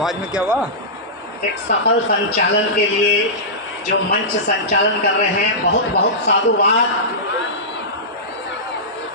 आवाज में क्या हुआ? एक सफल संचालन के लिए जो मंच संचालन कर रहे हैं, बहुत बहुत साधुवाद।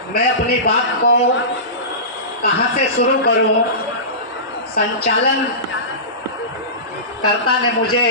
मैं अपनी बात को कहाँ से शुरू करूं? संचालन कर्ता ने मुझे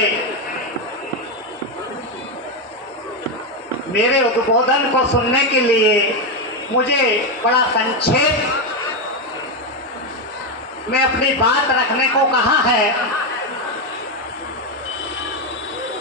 मेरे उद्बोधन को सुनने के लिए मुझे बड़ा संक्षेप में अपनी बात रखने को कहा है।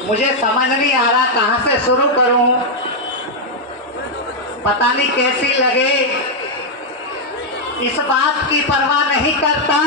मुझे समझ नहीं आ रहा कहाँ से शुरू करूं, पता नहीं कैसी लगे। इस बात की परवाह नहीं करता,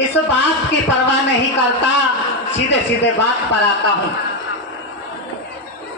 इस बात की परवाह नहीं करता, सीधे सीधे बात पर आता हूं।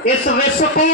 इस विश्व को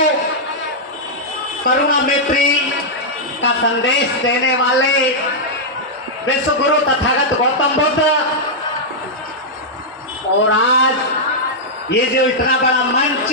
करुणा मैत्री का संदेश देने वाले विश्व गुरु तथागत गौतम बुद्ध, और आज ये जो इतना बड़ा मंच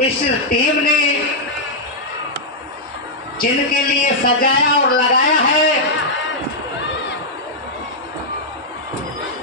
इस टीम ने जिनके लिए सजाया और लगाया है,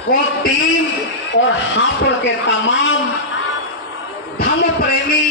वो टीम और हापुड़ के तमाम धम्म प्रेमी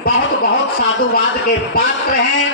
बहुत बहुत साधुवाद के पात्र हैं।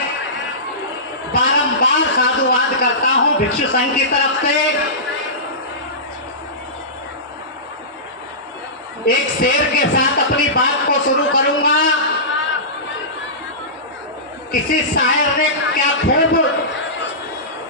बारंबार साधुवाद करता हूं भिक्षु संघ की तरफ से। एक शेर के साथ अपनी बात को शुरू करूंगा। किसी शायर ने क्या खूब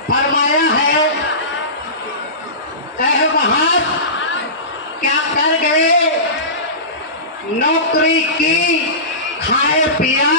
फरमाया है, ऐ वहां क्या कर गए, नौकरी की, खाए पिया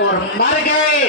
और मर गए।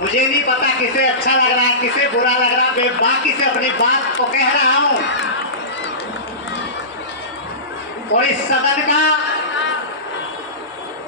मुझे नहीं पता किसे अच्छा लग रहा है, किसे बुरा लग रहा है, मैं बाकी से अपनी बात को कह रहा हूं। और इस सदन का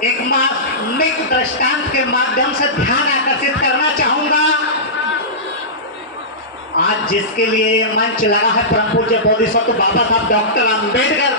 एक मार्मिक दृष्टांत के माध्यम से ध्यान आकर्षित करना चाहूंगा। आज जिसके लिए यह मंच लगा है, परम पूज्य बोधिसत्व बाबा साहब डॉक्टर अंबेडकर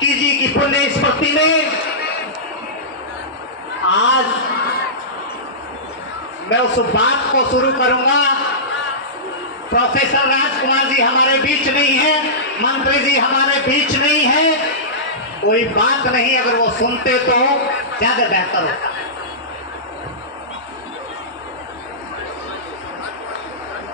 जी की पुण्य स्मृति में, आज मैं उस बात को शुरू करूंगा। प्रोफेसर राजकुमार जी हमारे बीच नहीं है, मंत्री जी हमारे बीच नहीं है, कोई बात नहीं, अगर वो सुनते तो ज्यादा बेहतर होता।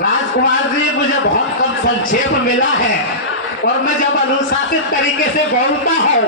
राजकुमार जी, मुझे बहुत कम संक्षेप मिला है और मैं जब अनुशासित तरीके से बोलता हूं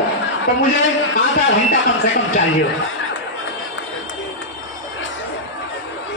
तो मुझे आधा घंटा कम से कम चाहिए।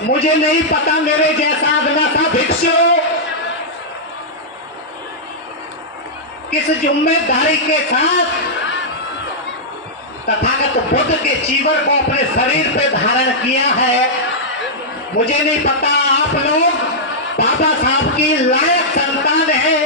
मुझे नहीं पता मेरे जैसा आदमी था भिक्षु किस जिम्मेदारी के साथ तथागत बुद्ध के चीवर को अपने शरीर पे धारण किया है। मुझे नहीं पता आप लोग बाबा साहब की लायक संतान है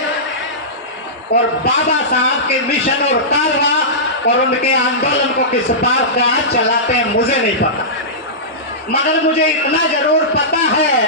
और बाबा साहब के मिशन और कारवा और उनके आंदोलन को किस बात का चलाते हैं, मुझे नहीं पता। मगर मुझे इतना जरूर पता है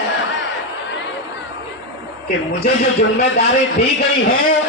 कि मुझे जो जिम्मेदारी दी गई है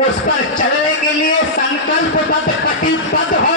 उस पर चलने के लिए संकल्पबद्ध कटिबद्ध हो।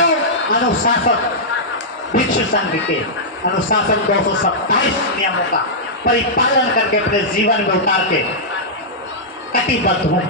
अनुशासन भिक्षु संघ के अनुशासन 227 नियमों का परिपालन करके अपने जीवन में उतार के कटिबद्ध हूं।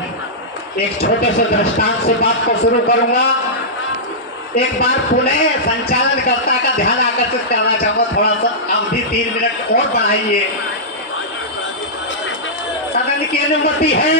एक छोटे से दृष्टांत से बात को शुरू करूंगा। एक बार पुनः संचालनकर्ता का ध्यान आकर्षित करना चाहूंगा, थोड़ा सा अवधि 3 मिनट और बढ़ाइए। सदन की अनुमति है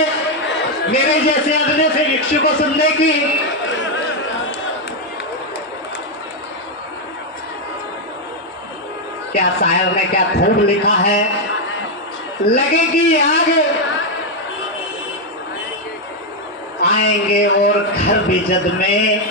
मेरे जैसे अगले से भिक्षु को सुनने की। क्या शायर ने क्या खूब लिखा है, लगेगी आग आएंगे और घर भी जद में,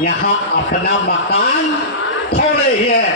यहाँ अपना मकान थोड़े ही है।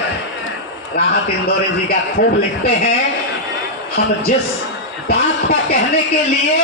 राहत इंदौरी जी का खूब लिखते हैं, हम जिस बात को कहने के लिए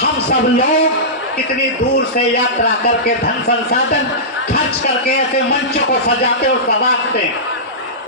हम सब लोग कितनी दूर से यात्रा करके धन संसाधन खर्च करके ऐसे मंचों को सजाते और सवारते हैं,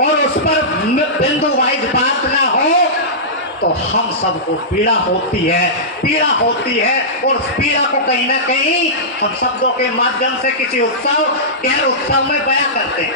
और उस पर बिंदु वाइज बात ना हो तो हम सबको पीड़ा होती है और उस पीड़ा को कहीं ना कहीं हम शब्दों के माध्यम से किसी उत्सव गैर उत्सव में बयां करते हैं।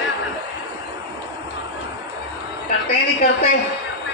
नहीं करते?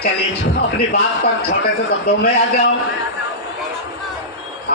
चलिए अपनी बात पर छोटे से शब्दों में आ जाओ।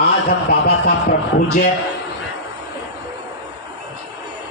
आज हम बाबा साहब पर पूज्य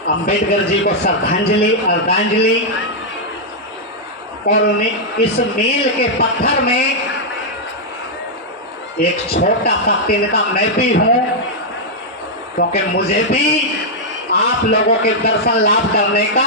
अंबेडकर जी को अर्धांजलि और उन्हें इस मील के पत्थर में एक छोटा सा तिनका मैं भी हूं, क्योंकि मुझे भी आप लोगों के दर्शन लाभ करने का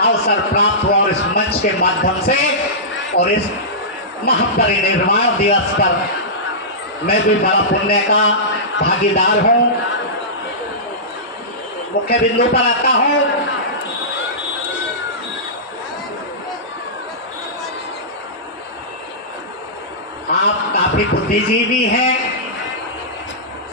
अवसर प्राप्त हुआ और इस मंच के माध्यम से और इस महापरिनिर्वाण दिवस पर मैं भी बड़ा पुण्य का भागीदार हूं। मुख्य बिंदु पर आता हूं। आप काफी बुद्धिजीवी हैं,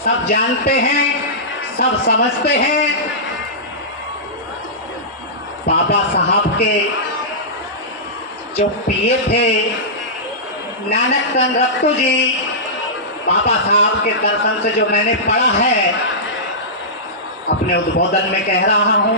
सब जानते हैं, सब समझते हैं। बाबा साहब के जो पीए थे नानक चंद रत्तू जी, बाबा साहब के दर्शन से जो मैंने पढ़ा है, अपने उद्बोधन में कह रहा हूं।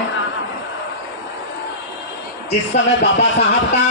जिस समय बाबा साहब का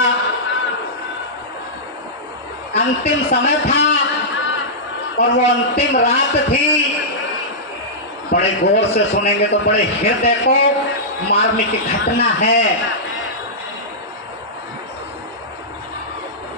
अंतिम समय था और वो अंतिम रात थी, बड़े गौर से सुनेंगे तो बड़े हृदय को मार्मिक घटना है।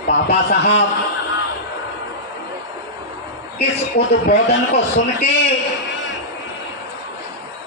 बाबा साहब किस उद्बोधन को सुन के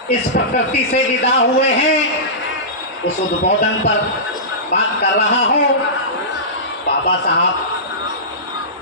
इस प्रकृति से विदा हुए हैं, उस उद्बोधन पर बात कर रहा हूं। बाबा साहब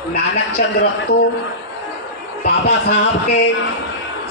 नानक चंद रत्तू बाबा साहब के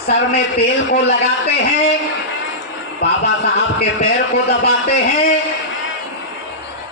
सर में तेल को लगाते हैं, बाबा साहब के पैर को दबाते हैं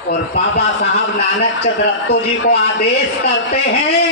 और बाबा साहब नानक चंद रत्तू जी को आदेश करते हैं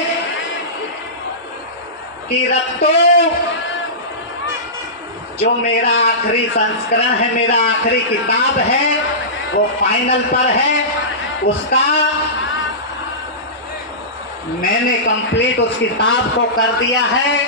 कि रत्तू, जो मेरा आखिरी संस्करण है, मेरा आखिरी किताब है, वो फाइनल पर है, उसका मैंने कंप्लीट उस किताब को कर दिया है।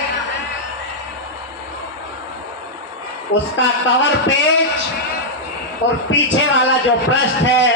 उसका कवर पेज और पीछे वाला जो पृष्ठ है,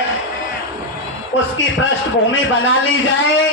उसकी पृष्ठभूमि बना ली जाए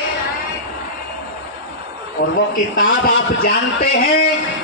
और वो किताब आप जानते हैं,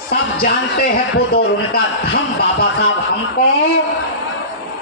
सब जानते हैं, खुद और उनका धम बाबा साहब हमको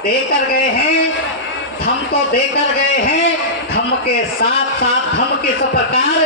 देकर गए हैं। धम तो देकर गए हैं, धम के साथ साथ धम किस प्रकार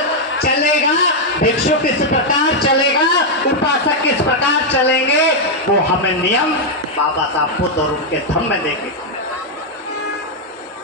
चलेगा, भिक्षु किस प्रकार चलेगा, उपासक किस प्रकार चलेंगे, वो हमें नियम बाबा साहब खुद और उनके धम में देंगे।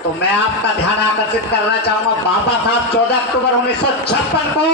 तो मैं आपका ध्यान आकर्षित करना चाहूंगा। बाबा साहब 14 अक्टूबर 1956 को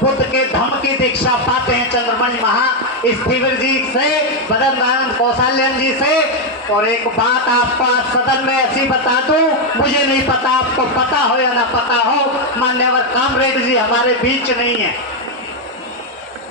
बुद्ध के धम्म की दीक्षा पाते हैं चंद्रमणि महास्थविर जी से, बदन कौशल्यान जी से। और एक बात आपको आज सदन में ऐसी बता दूं, मुझे नहीं पता आपको पता हो या ना पता हो, मान्यवर कामरेड जी हमारे बीच नहीं है।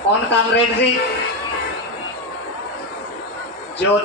कौन कामरेड जी? जो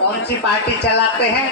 कौन सी पार्टी चलाते हैं?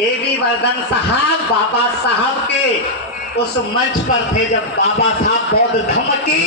एवी वर्धन साहब बाबा साहब के उस मंच पर थे जब बाबा साहब बौद्ध धम्म की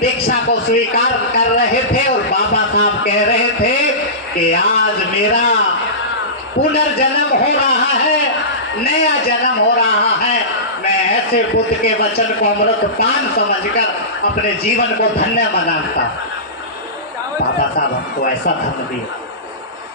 दीक्षा को स्वीकार कर रहे थे और बाबा साहब कह रहे थे कि आज मेरा पुनर्जन्म हो रहा है, नया जन्म हो रहा है। मैं ऐसे बुद्ध के वचन को अमृतपान समझकर अपने जीवन को धन्य मानता। बाबा साहब हमको ऐसा धम्म दिया।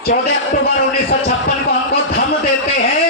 14 अक्टूबर 1956 को हमको धम्म देते हैं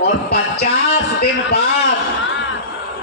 और 50 दिन बाद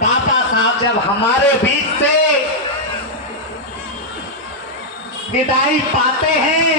बाबा साहब जब हमारे बीच से विदाई पाते हैं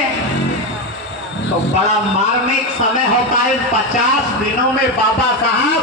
तो बड़ा मार्मिक समय होता है। 50 दिनों में बाबा साहब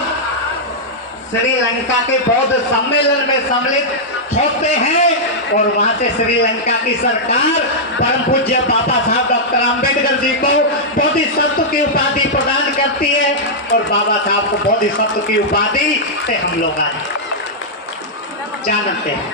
श्रीलंका के बौद्ध सम्मेलन में सम्मिलित होते हैं और वहां से श्रीलंका की सरकार परम पूज्य बाबा साहब डॉक्टर अंबेडकर जी को बोधिसत्व की उपाधि प्रदान करती है और बाबा साहब को बोधिसत्व की उपाधि से हम लोग आज जानते हैं।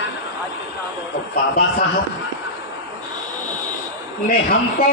तो बाबा साहब ने हमको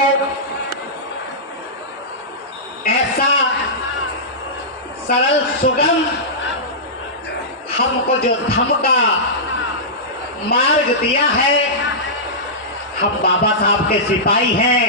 ऐसा सरल सुगम हमको जो धम्म का मार्ग दिया है। हम बाबा साहब के सिपाही हैं,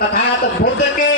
तथागत बुद्ध के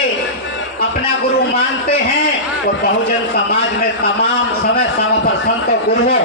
अपना गुरु मानते हैं और बहुजन समाज में तमाम समय समय पर संत गुरुओं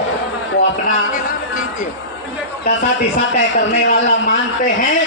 को अपना दशा दिशा तय करने वाला मानते हैं।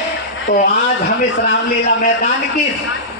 तो आज हम इस रामलीला मैदान की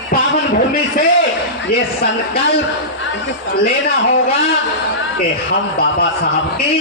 पावन भूमि से ये संकल्प लेना होगा कि हम बाबा साहब की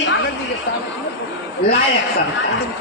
लायक संतान।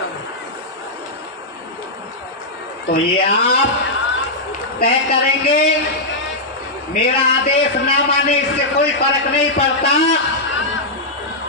तो ये आप तय करेंगे। मेरा आदेश ना माने इससे कोई फर्क नहीं पड़ता,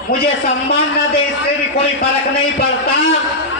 मुझे सम्मान न दे इससे भी कोई फर्क नहीं पड़ता।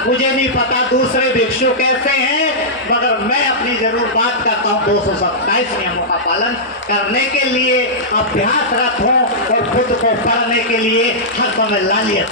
मुझे नहीं पता दूसरे भिक्षु कैसे हैं, मगर मैं अपनी जरूर बात करता हूँ 227 नियमों का पालन करने के लिए अभ्यासरत हूँ और खुद को पढ़ने के लिए हर समय लालियत।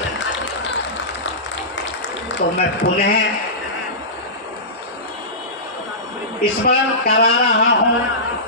तो मैं पुनः स्मरण करा रहा हूँ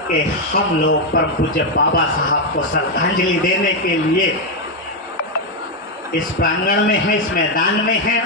कि हम लोग परम पूज्य बाबा साहब को श्रद्धांजलि देने के लिए इस प्रांगण में है, इस मैदान में है।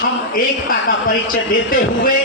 हम एकता का परिचय देते हुए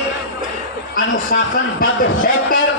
अनुशासनबद्ध होकर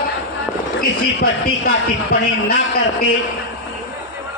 किसी पर टीका टिप्पणी न करके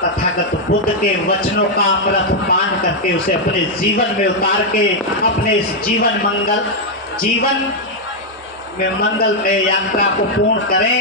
तथागत बुद्ध के वचनों का अमृत पान करके उसे अपने जीवन में उतार के अपने इस जीवन में मंगल में यात्रा को पूर्ण करें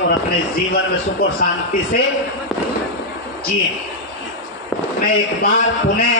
और अपने जीवन में सुख और शांति से जिए। मैं एक बार पुनः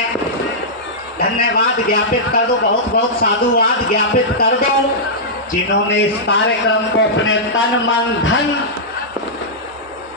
धन्यवाद ज्ञापित कर दूं, बहुत बहुत साधुवाद ज्ञापित कर दूं जिन्होंने इस कार्यक्रम को अपने तन मन धन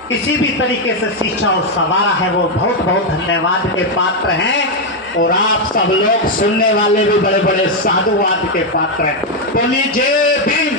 किसी भी तरीके से शिक्षा और संवारा है, वो बहुत बहुत धन्यवाद के पात्र हैं। और आप सब लोग सुनने वाले भी बड़े बड़े साधुवाद के पात्र हैं। बोलिए जय भीम,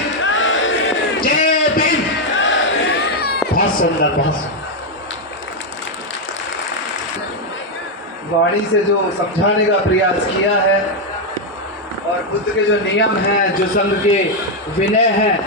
जय भीम। बहुत सुंदर, बहुत सुंदर। वाणी से जो समझाने का प्रयास किया है और बुद्ध के जो नियम हैं, जो संघ के विनय हैं,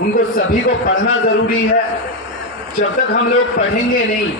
उनको सभी को पढ़ना ज़रूरी है। जब तक हम लोग पढ़ेंगे नहीं,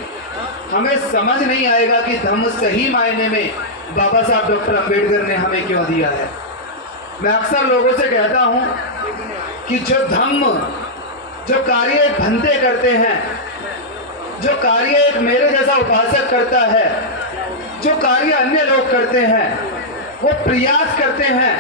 हमें समझ नहीं आएगा कि धम्म सही मायने में बाबा साहब डॉक्टर अंबेडकर ने हमें क्यों दिया है। मैं अक्सर लोगों से कहता हूँ कि जो धम्म, जो कार्य एक भंते करते हैं, जो कार्य एक मेरे जैसा उपासक करता है, जो कार्य अन्य लोग करते हैं, वो प्रयास करते हैं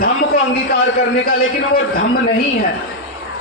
धम्म को अंगीकार करने का, लेकिन वो धम्म नहीं है।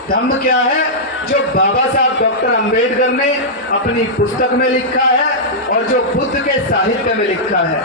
धम्म क्या है? जो बाबा साहब डॉक्टर अंबेडकर ने अपनी पुस्तक में लिखा है और जो बुद्ध के साहित्य में लिखा है।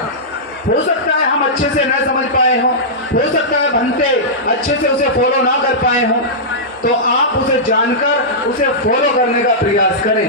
हो सकता है हम अच्छे से न समझ पाए हों, हो सकता है भंते अच्छे से उसे फॉलो ना कर पाए हों, तो आप उसे जानकर उसे फॉलो करने का प्रयास करें।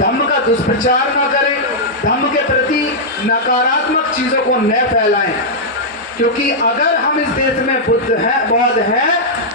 धम्म का दुष्प्रचार ना करें, धम्म के प्रति नकारात्मक चीज़ों को न फैलाएं, क्योंकि अगर हम इस देश में बौद्ध हैं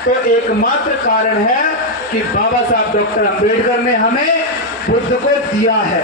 तो एकमात्र कारण है कि बाबा साहब डॉक्टर अंबेडकर ने हमें बुद्ध को दिया है।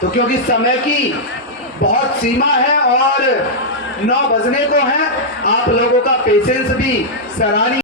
तो क्योंकि समय की बहुत सीमा है और 9 बजने को है, आप लोगों का पेशेंस भी सराहनीय